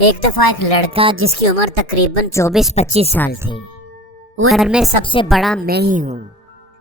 ایک دفعہ ایک لڑکا جس کی عمر تقریباً 24-25 سال تھی، وہ گھر میں سب سے بڑا میں ہی ہوں،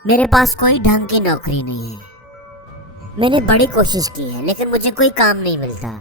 میرے پاس کوئی ڈھنگ کی نوکری نہیں ہے، میں نے بڑی کوشش کی ہے لیکن مجھے کوئی کام نہیں ملتا،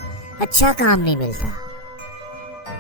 اچھا کام نہیں ملتا۔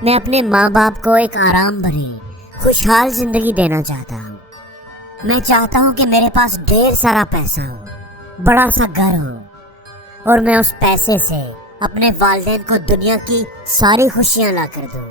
میں اپنے ماں باپ کو ایک آرام بھری خوشحال زندگی دینا چاہتا ہوں۔ میں چاہتا ہوں کہ میرے پاس ڈھیر سارا پیسہ ہو، بڑا سا گھر ہو، اور میں اس پیسے سے اپنے والدین کو دنیا کی ساری خوشیاں لا کر دوں،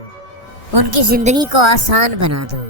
ان کی زندگی کو آسان بنا دوں،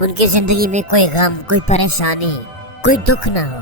ان کی زندگی میں کوئی غم، کوئی پریشانی، کوئی دکھ نہ ہو۔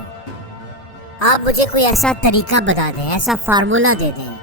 آپ مجھے کوئی ایسا طریقہ بتا دیں، ایسا فارمولا دے دیں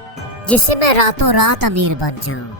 جس سے میں راتوں رات امیر بن جاؤں۔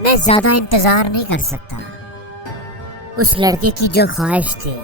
میں زیادہ انتظار نہیں کر سکتا۔ اس لڑکے کی جو خواہش تھی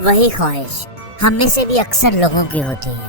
وہی خواہش ہم میں سے بھی اکثر لوگوں کی ہوتی ہے۔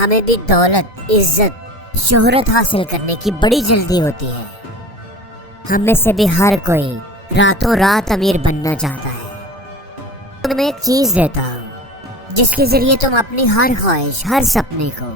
ہمیں بھی دولت، عزت، شہرت حاصل کرنے کی بڑی جلدی ہوتی ہے۔ ہم میں سے بھی ہر کوئی راتوں رات امیر بننا چاہتا ہے۔ تمہیں ایک چیز دیتا ہوں جس کے ذریعے تم اپنی ہر خواہش، ہر سپنے کو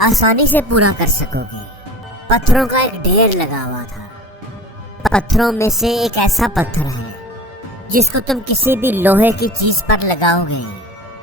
آسانی سے پورا کر سکو گے۔ پتھروں کا ایک ڈھیر لگا ہوا تھا۔ پتھروں میں سے ایک ایسا پتھر ہے جس کو تم کسی بھی لوہے کی چیز پر لگاؤ گے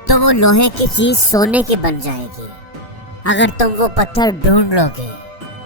تو وہ لوہے کی چیز سونے کی بن جائے گی۔ اگر تم وہ پتھر ڈھونڈ لو گے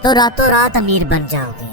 تو راتوں رات امیر بن جاؤ گے۔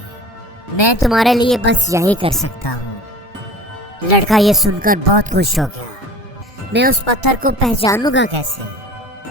میں تمہارے لیے بس یہی کر سکتا ہوں۔ لڑکا یہ سن کر بہت خوش ہو گیا۔ میں اس پتھر کو پہچانوں گا کیسے؟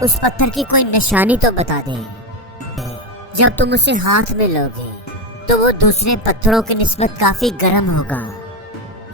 اس پتھر کی کوئی نشانی تو بتا دیں۔ جب تم اسے ہاتھ میں لو گے تو وہ دوسرے پتھروں کی نسبت کافی گرم ہوگا،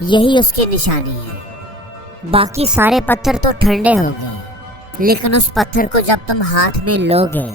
یہی اس کی نشانی ہے۔ باقی سارے پتھر تو ٹھنڈے ہوں گے لیکن اس پتھر کو جب تم ہاتھ میں لو گے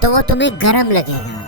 تو وہ تمہیں گرم لگے گا۔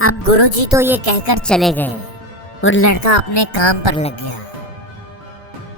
اب گرو جی تو یہ کہہ کر چلے گئے اور لڑکا اپنے کام پر لگ گیا۔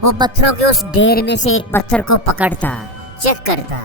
وہ پتھروں کے اس ڈھیر میں سے ایک پتھر کو پکڑتا، چیک کرتا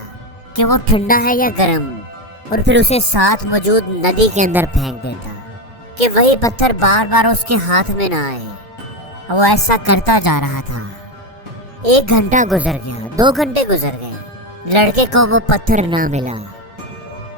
کہ وہ ٹھنڈا ہے یا گرم، اور پھر اسے ساتھ موجود ندی کے اندر پھینک دیتا کہ وہی پتھر بار بار اس کے ہاتھ میں نہ آئے۔ وہ ایسا کرتا جا رہا تھا۔ 1 گھنٹہ گزر گیا، 2 گھنٹے گزر گئے، لڑکے کو وہ پتھر نہ ملا،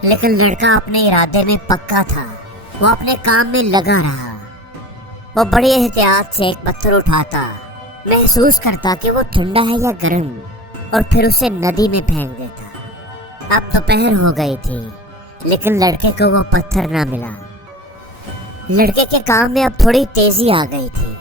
لیکن لڑکا اپنے ارادے میں پکا تھا۔ وہ اپنے کام میں لگا رہا۔ وہ بڑی احتیاط سے ایک پتھر اٹھاتا، محسوس کرتا کہ وہ ٹھنڈا ہے یا گرم، اور پھر اسے ندی میں پھینک دیتا۔ اب دوپہر ہو گئی تھی لیکن لڑکے کو وہ پتھر نہ ملا۔ لڑکے کے کام میں اب تھوڑی تیزی آ گئی تھی۔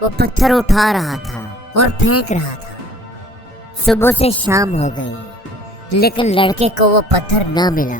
وہ پتھر اٹھا رہا تھا اور پھینک رہا تھا۔ صبح سے شام ہو گئی لیکن لڑکے کو وہ پتھر نہ ملا۔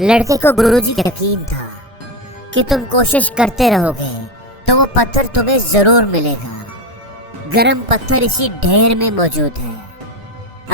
لڑکے کو گروجی یقین تھا کہ تم کوشش کرتے رہو گے تو وہ پتھر تمہیں ضرور ملے گا۔ گرم پتھر اسی ڈھیر میں موجود ہے۔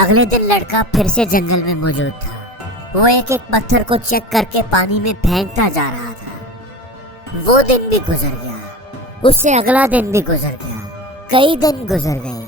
اگلے دن لڑکا پھر سے جنگل میں موجود تھا۔ وہ ایک ایک پتھر کو چیک کر کے پانی میں پھینکتا جا رہا تھا۔ وہ دن بھی گزر گیا، اس سے اگلا دن بھی گزر گیا، کئی دن گزر گئے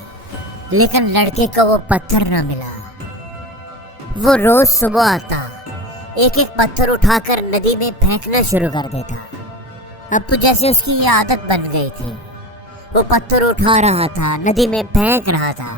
لیکن لڑکے کو وہ پتھر نہ ملا۔ وہ روز صبح آتا، ایک ایک پتھر اٹھا کر ندی میں پھینکنا شروع کر دیتا۔ اب تو جیسے اس کی یہ عادت بن گئی تھی۔ وہ پتھر اٹھا رہا تھا، ندی میں پھینک رہا تھا۔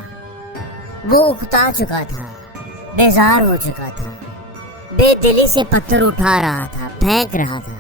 وہ اکتا چکا تھا، بیزار ہو چکا تھا، بے دلی سے پتھر اٹھا رہا تھا، پھینک رہا تھا،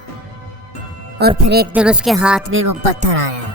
اور پھر ایک دن اس کے ہاتھ میں وہ پتھر آیا۔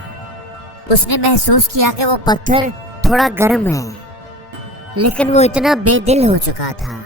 اس نے محسوس کیا کہ وہ پتھر تھوڑا گرم ہے، لیکن وہ اتنا بے دل ہو چکا تھا،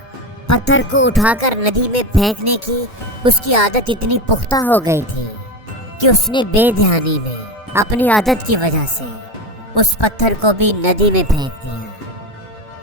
پتھر کو اٹھا کر ندی میں پھینکنے کی اس کی عادت اتنی پختہ ہو گئی تھی کہ اس نے بے دھیانی میں اپنی عادت کی وجہ سے اس پتھر کو بھی ندی میں پھینک دیا۔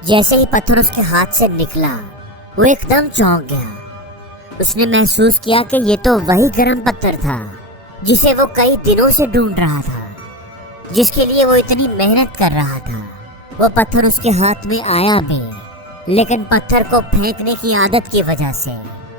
جیسے ہی پتھر اس کے ہاتھ سے نکلا وہ ایک دم چونک گیا۔ اس نے محسوس کیا کہ یہ تو وہی گرم پتھر تھا جسے وہ کئی دنوں سے ڈھونڈ رہا تھا، جس کے لیے وہ اتنی محنت کر رہا تھا۔ وہ پتھر اس کے ہاتھ میں آیا بھی، لیکن پتھر کو پھینکنے کی عادت کی وجہ سے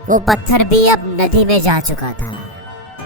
وہ پتھر بھی اب ندی میں جا چکا تھا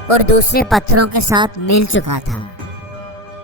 اور دوسرے پتھروں کے ساتھ مل چکا تھا۔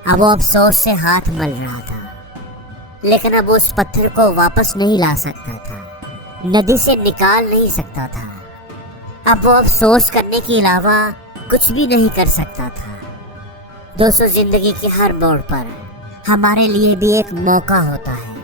اب وہ افسوس سے ہاتھ مل رہا تھا، لیکن اب اس پتھر کو واپس نہیں لا سکتا تھا، ندی سے نکال نہیں سکتا تھا۔ اب وہ افسوس کرنے کے علاوہ کچھ بھی نہیں کر سکتا تھا۔ دوستو، زندگی کے ہر موڑ پر ہمارے لیے بھی ایک موقع ہوتا ہے،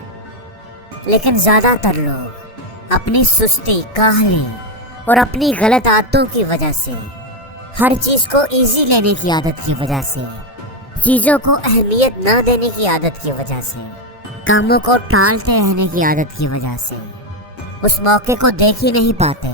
لیکن زیادہ تر لوگ اپنی سستی، کاہلی اور اپنی غلط عادتوں کی وجہ سے ہر چیز کو ایزی لینے کی عادت کی وجہ سے، چیزوں کو اہمیت نہ دینے کی عادت کی وجہ سے، کاموں کو ٹالتے رہنے کی عادت کی وجہ سے اس موقع کو دیکھ ہی نہیں پاتے۔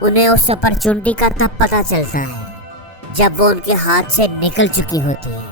انہیں اس اپرچونٹی کا تب پتہ چلتا ہے جب وہ ان کے ہاتھ سے نکل چکی ہوتی ہے۔